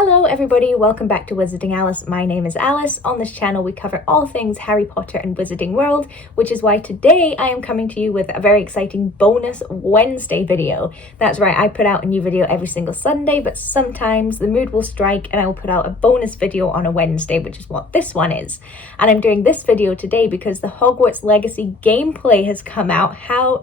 Hello everybody, welcome back to Wizarding Alice. My name is Alice. On this channel we cover all things Harry Potter and Wizarding World, which is why today I am coming to you with a very exciting bonus Wednesday video. That's right, I put out a new video every single Sunday, but sometimes the mood will strike and I will put out a bonus video on a Wednesday, which is what this one is. And I'm doing this video today because the Hogwarts Legacy gameplay has come out. How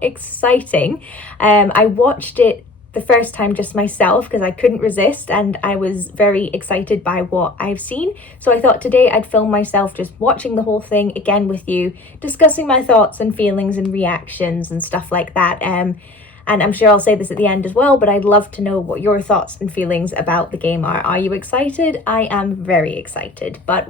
exciting! I watched it the first time just myself because I couldn't resist and I was very excited by what I've seen. So I thought today I'd film myself just watching the whole thing again with you, discussing my thoughts and feelings and reactions and stuff like that. And I'm sure I'll say this at the end as well, but I'd love to know what your thoughts and feelings about the game are. Are you excited? I am very excited. But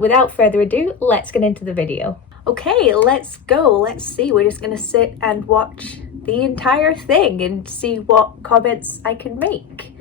without further ado, let's get into the video. Okay, let's go. Let's see. We're just gonna sit and watch the entire thing and see what comments I can make.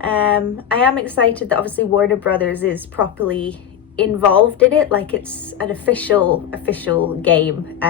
I am excited that obviously Warner Brothers is properly involved in it, like it's an official game,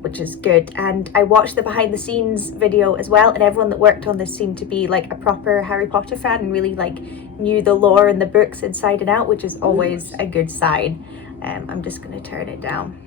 which is good. And I watched the behind the scenes video as well, and everyone that worked on this seemed to be like a proper Harry Potter fan and really like knew the lore and the books inside and out, which is always a good sign. I'm just gonna turn it down.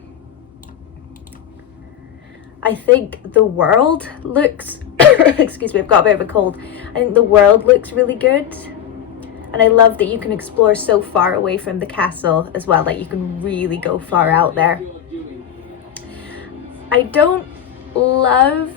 I think the world looks, excuse me, I've got a bit of a cold. I think the world looks really good. And I love that you can explore so far away from the castle as well, like you can really go far out there. I don't love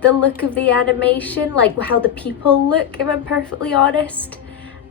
the look of the animation, like how the people look, if I'm perfectly honest.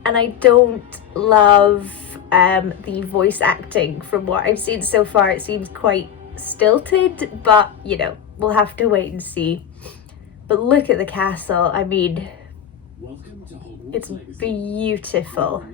And I don't love the voice acting. From what I've seen so far, it seems quite stilted, but you know, we'll have to wait and see. But look at the castle. I mean, it's beautiful.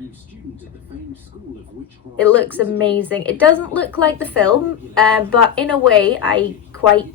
It looks amazing. It doesn't look like the film, but in a way I quite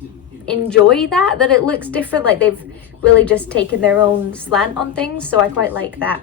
enjoy that it looks different, like they've really just taken their own slant on things, so I quite like that.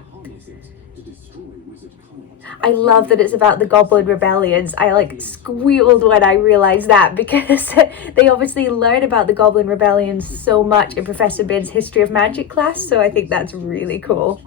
I love that it's about the Goblin Rebellions. I like squealed when I realised that, because they obviously learn about the Goblin Rebellions so much in Professor Binns' History of Magic class, so I think that's really cool.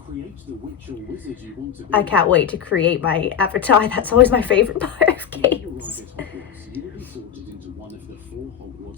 I can't wait to create my avatar. That's always my favourite part of games.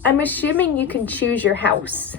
I'm assuming you can choose your house,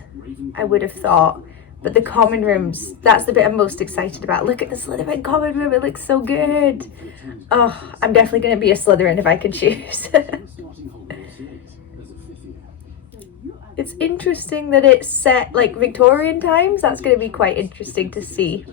I would have thought. But the common rooms, that's the bit I'm most excited about. Look at the Slytherin common room, it looks so good. Oh, I'm definitely going to be a Slytherin if I can choose. It's interesting that it's set like Victorian times. That's going to be quite interesting to see.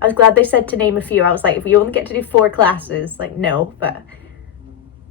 I was glad they said to name a few. I was like, if we only get to do 4 classes, like no, but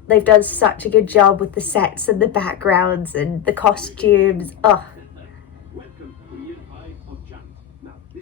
they've done such a good job with the sets and the backgrounds and the costumes. Oh,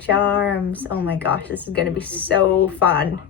charms. Oh my gosh, this is going to be so fun.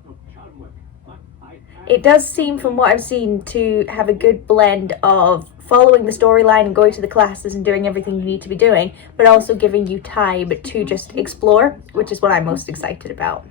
It does seem, from what I've seen, to have a good blend of following the storyline and going to the classes and doing everything you need to be doing, but also giving you time to just explore, which is what I'm most excited about.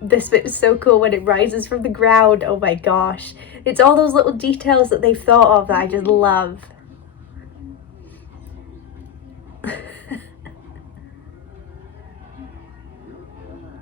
This bit is so cool when it rises from the ground. Oh my gosh. It's all those little details that they've thought of that I just love.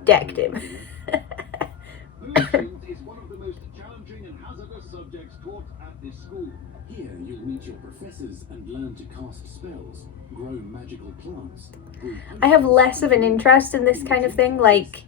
Decked him. Is one of the most challenging and hazardous subjects taught at this school. Here you'll meet your professors and learn to cast spells, grow magical plants. I have less of an interest in this kind of thing, like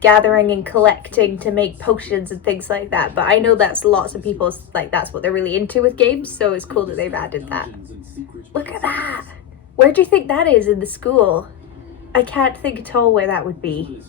gathering and collecting to make potions and things like that, but I know that's lots of people, like that's what they're really into with games, so it's cool that they've added that. Look at that! Where do you think that is in the school? I can't think at all where that would be.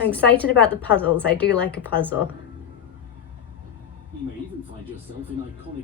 I'm excited about the puzzles. I do like a puzzle.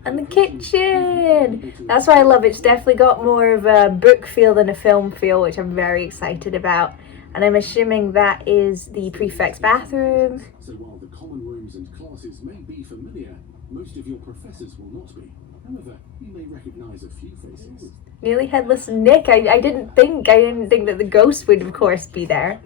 And the kitchen! That's why I love it. It's definitely got more of a book feel than a film feel, which I'm very excited about. And I'm assuming that is the prefect's bathroom. So while the common rooms and classes may be familiar, most of your professors will not be. However, you may recognise a few faces. Nearly Headless Nick. I didn't think that the ghost would of course be there.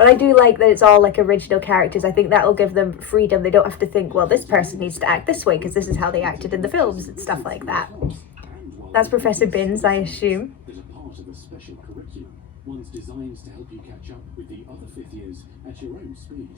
But I do like that it's all like original characters. I think that'll give them freedom. They don't have to think, well, this person needs to act this way because this is how they acted in the films and stuff like that. That's Professor Binns, I assume. That are part of a special curriculum, one's designed to help you catch up with the other fifth years at your own speed.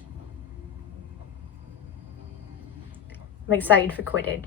I'm excited for Quidditch.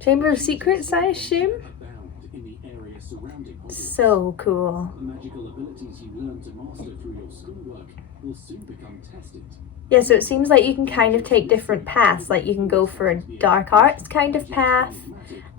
Chamber of Secrets, I assume? Abound in the area surrounding Hogwarts. So cool. The magical abilities you learn to master through your schoolwork will soon become tested. Yeah, so it seems like you can kind of take different paths. Like you can go for a dark arts kind of path.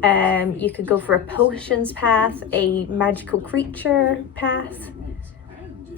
You could go for a potions path, a magical creature path.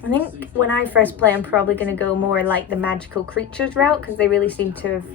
I think when I first play, I'm probably going to go more like the magical creatures route because they really seem to have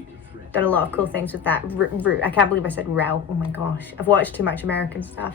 done a lot of cool things with that route. I can't believe I said route. Oh my gosh. I've watched too much American stuff.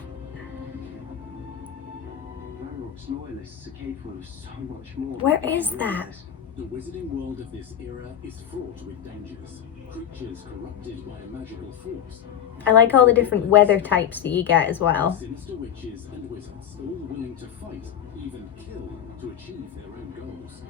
Where is that? The wizarding world of this era is fraught with dangers. Creatures corrupted by a magical force. I like all the different weather types that you get as well. Sinister witches and wizards, all willing to fight, even kill, to achieve their own goals.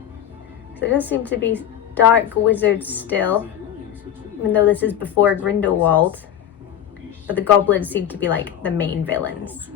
So there does seem to be dark wizards still, even though this is before Grindelwald. But the goblins seem to be like the main villains.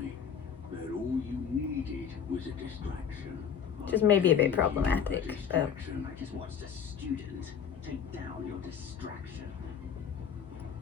That all you needed was a distraction. Which is maybe a bit problematic, but I just watched a student take down your distraction.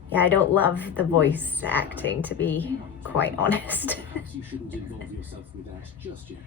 yeah, I don't love the voice acting, to be quite honest. Perhaps you shouldn't involve yourself with that just yet.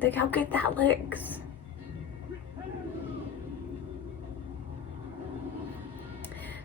Look how good that looks.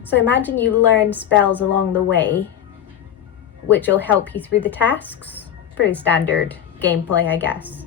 So imagine you learn spells along the way, which will help you through the tasks. Pretty standard gameplay, I guess.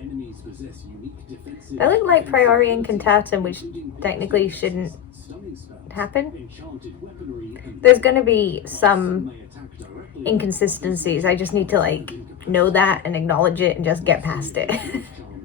Enemies possess unique defensive. They look like Priori Incantatem, which technically shouldn't stunning spells, happen. enchanted weaponry, and There's going to be some may attack directly. inconsistencies. I just need to like know that and acknowledge it and just get past it. Charm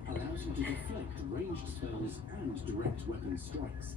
allows you to deflect ranged spells and direct weapon strikes.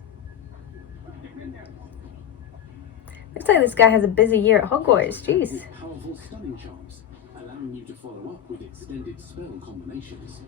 Looks like this guy has a busy year at Hogwarts. Jeez. With powerful stunning charms, allowing you to follow up with extended spell combinations.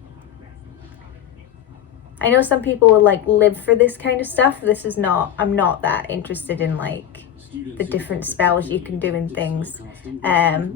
I know some people will like live for this kind of stuff. This is not, I'm not that interested in like the different spells you can do and things.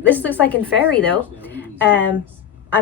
This looks like in Fairy though. I'm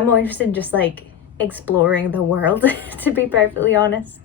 more interested in just like exploring the world, to be perfectly honest.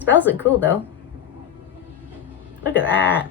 Spells look cool though. Look at that.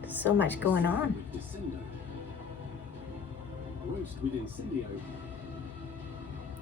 There's so much going on. Roast with Incendio.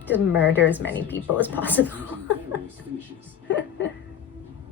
Just murder as many people as possible. Various finishes.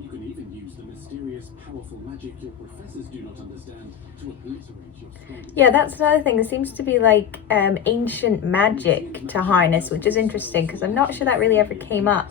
You can even use the mysterious, powerful magic your professors do not understand to obliterate your strongest. Yeah, that's another thing. There seems to be like ancient magic to harness, which is interesting because I'm not sure that really ever came up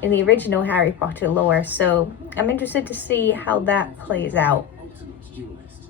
in the original Harry Potter lore. So I'm interested to see how that plays out. Ultimate duelist.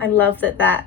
I love that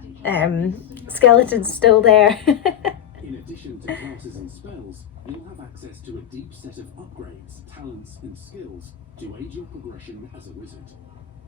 skeleton's still there. In addition to classes and spells, you'll have access to a deep set of upgrades, talents, and skills to aid your progression as a wizard.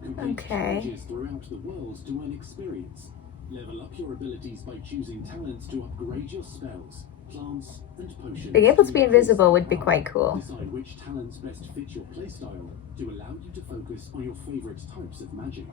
Complete Okay. challenges throughout the world to earn experience. Level up your abilities by choosing talents to upgrade your spells, plants, and potions. Being able to be invisible would be quite cool. Decide which talents best fit your playstyle to allow you to focus on your favorite types of magic.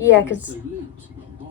Yeah, because So loot,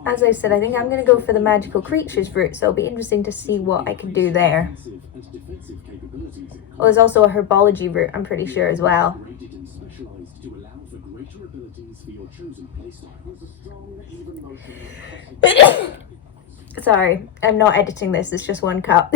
as I said, I think I'm going to go for the magical creatures route, so it'll be interesting to see what I can do there. offensive and defensive capabilities in Well, there's also a herbology route, I'm pretty sure, as well. Graded and specialized to allow for greater abilities for your chosen playstyle. There's a strong, even motion. Sorry, I'm not editing this, it's just one cup.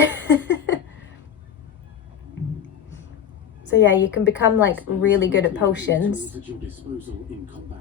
So yeah, you can become like really good at potions. Tools at your disposal in combat,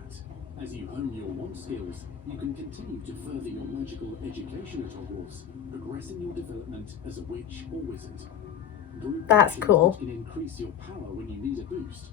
As you hone your wand skills, you can continue to further your magical education at Hogwarts, progressing your development as a witch or wizard. Brew That's potions cool. which can increase your power when you need a boost.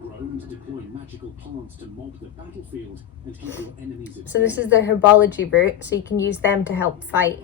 Grow and deploy magical plants to mob the battlefield and keep your enemies at So this bay. is the herbology route, so you can use them to help fight.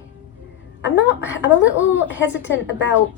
I'm a little hesitant about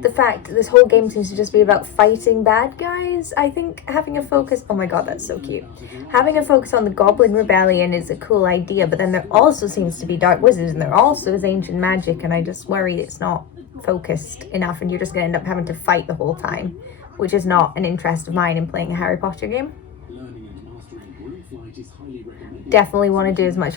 the fact that this whole game seems to just be about fighting bad guys. I think having a focus, oh my god, that's so cute. Having a focus on the Goblin Rebellion is a cool idea, but then there also seems to be Dark Wizards, and there also is Ancient Magic, and I just worry it's not focused enough, and you're just going to end up having to fight the whole time, which is not an interest of mine in playing a Harry Potter game. Learning and mastering broom flight is highly recommended. Definitely want to do as much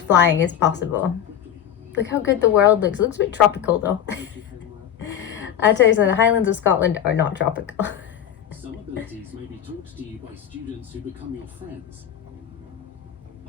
flying as possible. Look how good the world looks. It looks a bit tropical though. I'll tell you something, the Highlands of Scotland are not tropical. Some abilities may be taught to you by students who become your friends.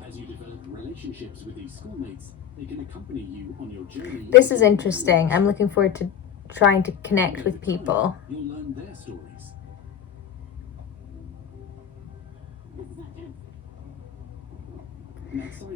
As you develop relationships with these schoolmates, they can accompany you on your journey. This is interesting. I'm looking forward to trying to connect with people. You'll learn their stories.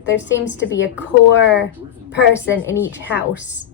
There seems to be a core person in each house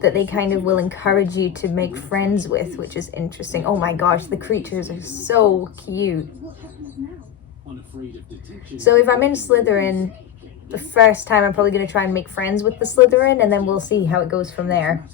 that they kind of will encourage you to make friends with, which is interesting. Oh my gosh, the creatures are so cute. Unafraid of detection. So if I'm in Slytherin, the first time I'm probably going to try and make friends with the Slytherin, and then we'll see how it goes from there.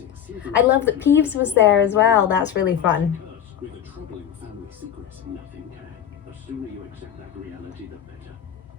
I love that Peeves was there as well. That's really fun. With a troubling family secret, nothing can. The sooner you accept that reality, the better.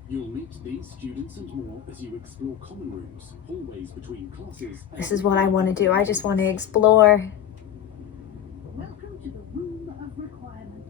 You'll meet these students and more as you explore common rooms, hallways between classes. This is what I want to do. I just want to explore. Welcome to the Room of Requirement.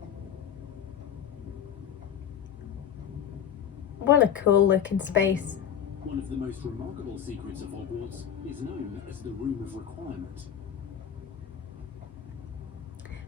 What a cool looking space. One of the most remarkable secrets of Hogwarts is known as the Room of Requirement.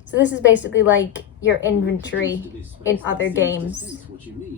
So this is basically like your inventory in other games.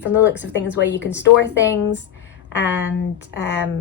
From the looks of things, where you can store things and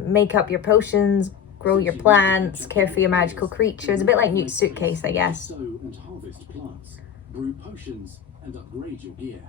make up your potions, grow your plants, care for your magical creatures. A bit like Newt's suitcase, I guess. Sow and harvest plants, brew potions, and upgrade your gear.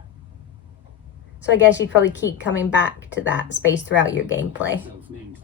So I guess you'd probably keep coming back to that space throughout your gameplay.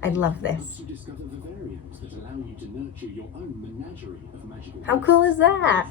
I love this. You discover vivariums that allow you to nurture your own menagerie of magical How cool is that?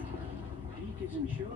Peak isn't sure.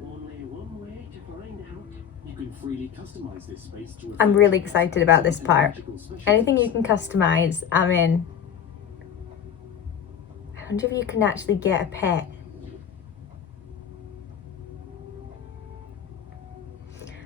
Only one way to find out. You can freely customize this space to I'm really excited about this part. Anything you can customize, I'm in. I wonder if you can actually get a pet.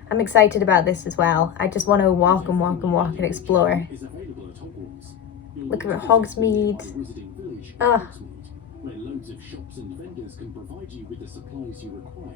I'm excited about this as well. I just want to walk and walk and walk and explore. is available at Hogwarts. Look at Hogsmeade. Wizarding Village, Ah. Hogsmeade, where loads of shops and vendors can provide you with the supplies you require.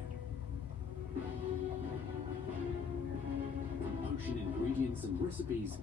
From potion ingredients and recipes,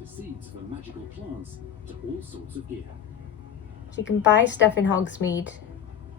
to seeds for magical plants, to all sorts of gear. So you can buy stuff in Hogsmeade.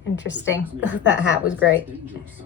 Interesting. That hat was great. Dangerous side.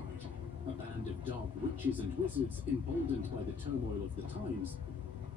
A band of dark witches and wizards, emboldened by the turmoil of the times,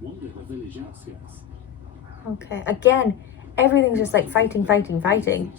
wander the village outskirts. Okay, again, everything's just like fighting, fighting, fighting.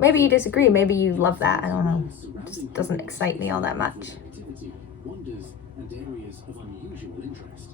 Maybe you disagree, maybe you love that, I don't know. It just doesn't excite me all that much. Activity, wonders, and areas of unusual interest.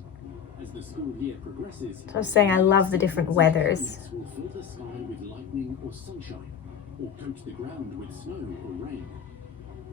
As the school year progresses, So I was saying I love the different weathers. will fill the sky with lightning or sunshine, or coat the ground with snow or rain.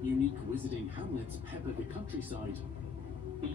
Unique wizarding hamlets pepper the countryside.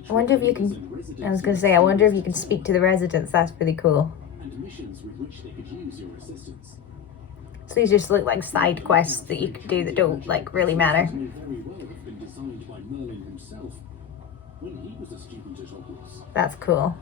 I wonder if you can, I was going to say, I wonder if you can speak to the residents, that's pretty cool. And missions with which they could use your assistance. So these just look like side quests that you can do that don't like really matter. May very well have been designed by Merlin himself when he was a student at Hogwarts. That's cool.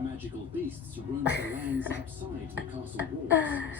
Magical beasts roam the lands outside the castle walls.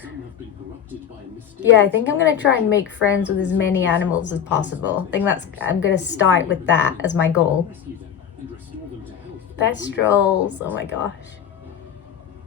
Some have been corrupted by a mysterious... Yeah, I think I'm going to try and make friends with as many animals as possible. I think I'm going to start with that as my goal. Rescue them and restore them to health. Thestrals, oh my gosh.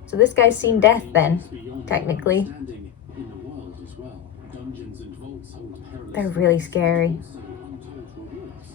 So this guy's seen death then, technically. Standing in the world as well. Dungeons and vaults hold perilous... They're really scary. also untold rewards.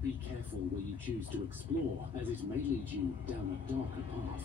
Be careful where you choose to explore, as it may lead you down a darker path.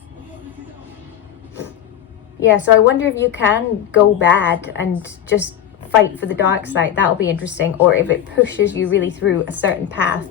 Yeah, so I wonder if you can go bad and just fight for the dark side, that'll be interesting, or if it pushes you really through a certain path,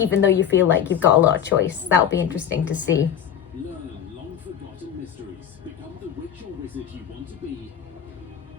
even though you feel like you've got a lot of choice. That'll be interesting to see. Learn long-forgotten mysteries. Become the witch or wizard you want to be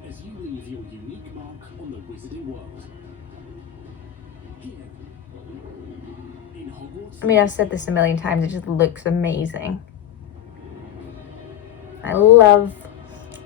as you leave your unique mark on the wizarding world. Here, in Hogwarts. I mean, I've said this a million times, it just looks amazing. I love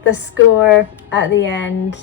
the score at the end.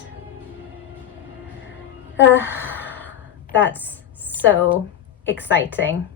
That's so exciting.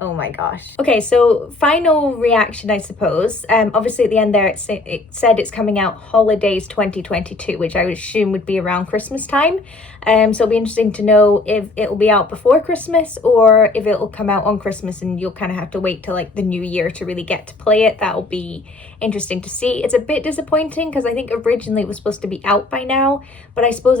Oh my gosh. Okay, so final reaction, I suppose. Obviously at the end there it said it's coming out holidays 2022, which I would assume would be around Christmas time. So it'll be interesting to know if it'll be out before Christmas or if it'll come out on Christmas and you'll kind of have to wait till like the new year to really get to play it. That'll be interesting to see. It's a bit disappointing because I think originally it was supposed to be out by now, but I suppose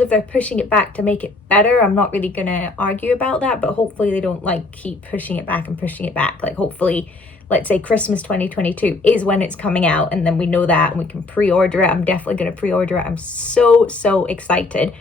if they're pushing it back to make it better, I'm not really gonna argue about that, but hopefully they don't like keep pushing it back and pushing it back. Like hopefully, let's say Christmas 2022 is when it's coming out, and then we know that and we can pre-order it. I'm definitely going to pre-order it. I'm so excited.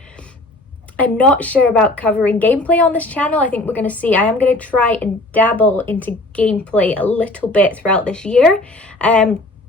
I'm not sure about covering gameplay on this channel. I think we're going to see. I am going to try and dabble into gameplay a little bit throughout this year.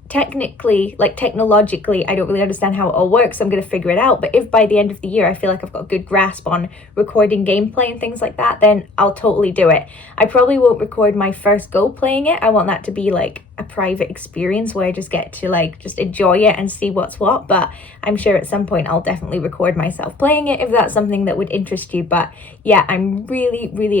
Technically, like technologically, I don't really understand how it all works. I'm going to figure it out. But if by the end of the year I feel like I've got a good grasp on recording gameplay and things like that, then I'll totally do it. I probably won't record my first go playing it. I want that to be like a private experience where I just get to like just enjoy it and see what's what. But I'm sure at some point I'll definitely record myself playing it if that's something that would interest you. But yeah, I'm really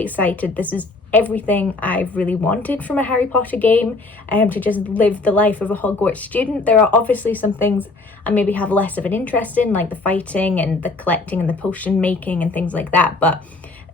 excited. This is everything I've really wanted from a Harry Potter game, to just live the life of a Hogwarts student. There are obviously some things I maybe have less of an interest in, like the fighting and the collecting and the potion making and things like that, but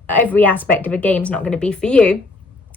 every aspect of a game is not going to be for you.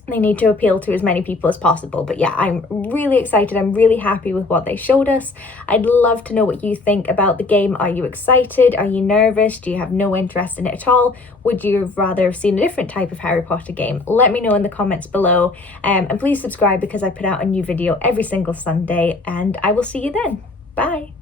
They need to appeal to as many people as possible. But yeah, I'm really excited. I'm really happy with what they showed us. I'd love to know what you think about the game. Are you excited? Are you nervous? Do you have no interest in it at all? Would you have rather have seen a different type of Harry Potter game? Let me know in the comments below. And please subscribe because I put out a new video every single Sunday, and I will see you then. Bye.